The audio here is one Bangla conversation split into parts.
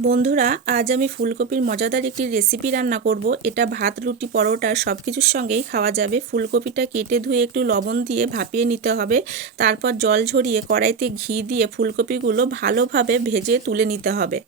বন্ধুরা, আজ আমি ফুলকপির মজাদার একটি রেসিপি রান্না করব। এটা ভাত, রুটি, পরোটা সব কিছুর সঙ্গেই খাওয়া যাবে। ফুলকপিটা কেটে ধুয়ে একটু লবণ দিয়ে ভাপিয়ে নিতে হবে। তারপর জল ঝরিয়ে কড়াইতে ঘি দিয়ে ফুলকপিগুলো ভালোভাবে ভেজে তুলে নিতে হবে।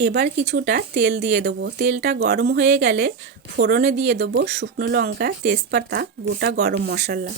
এবার কিছুটা তেল দিয়ে দেবো। তেলটা গরম হয়ে গেলে ফোড়নে দিয়ে দেবো শুকনো লঙ্কা, তেজপাতা, গোটা গরম মশলা,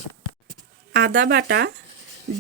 আদা বাটা,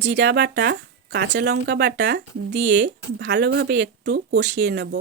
জিরা বাটা, কাঁচা লঙ্কা বাটা দিয়ে ভালোভাবে একটু কষিয়ে নেব।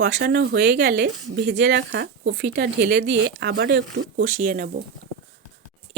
কষানো হয়ে গেলে ভেজে রাখা কপিটা ঢেলে দিয়ে আবারও একটু কষিয়ে নেব।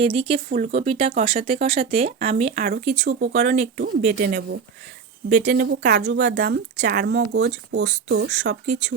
এদিকে ফুলকপিটা কষাতে কষাতে আমি আরও কিছু উপকরণ একটু বেটে নেব কাজু বাদাম, চারমগজ, পোস্ত সব কিছু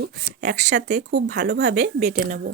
একসাথে খুব ভালোভাবে বেটে নেব।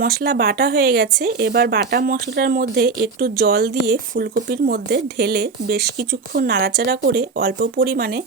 মশলা বাটা হয়ে গেছে। এবার বাটা মশলাটার মধ্যে একটু জল দিয়ে ফুলকপির মধ্যে ঢেলে বেশ কিছুক্ষণ নাড়াচাড়া করে অল্প পরিমাণে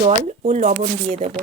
জল ও লবণ দিয়ে দেব।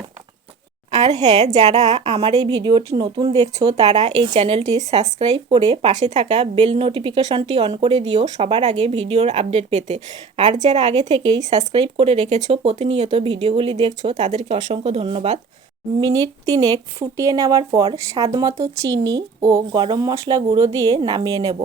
আর হ্যাঁ, যারা আমার এই ভিডিওটি নতুন দেখছো তারা এই চ্যানেলটি সাবস্ক্রাইব করে পাশে থাকা বেল নোটিফিকেশনটি অন করে দিও সবার আগে ভিডিওর আপডেট পেতে। আর যারা আগে থেকেই সাবস্ক্রাইব করে রেখেছো, প্রতিনিয়ত ভিডিওগুলি দেখছো, তাদেরকে অসংখ্য ধন্যবাদ। মিনিট 3 ফুটিয়ে নেওয়ার পর স্বাদমতো চিনি ও গরম মশলা গুঁড়ো দিয়ে নামিয়ে নেব।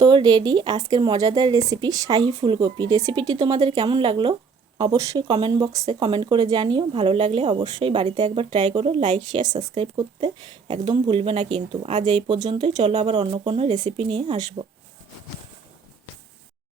তো রেডি আজকের মজাদার রেসিপি শাহি ফুলকপি। রেসিপিটি তোমাদের কেমন লাগলো অবশ্যই কমেন্ট বক্সে কমেন্ট করে জানিও। ভালো লাগলে অবশ্যই বাড়িতে একবার ট্রাই করো। লাইক, শেয়ার, সাবস্ক্রাইব করতে একদম ভুলবে না কিন্তু। আজ এই পর্যন্তই। চলো আবার অন্য কোনো রেসিপি নিয়ে আসবো।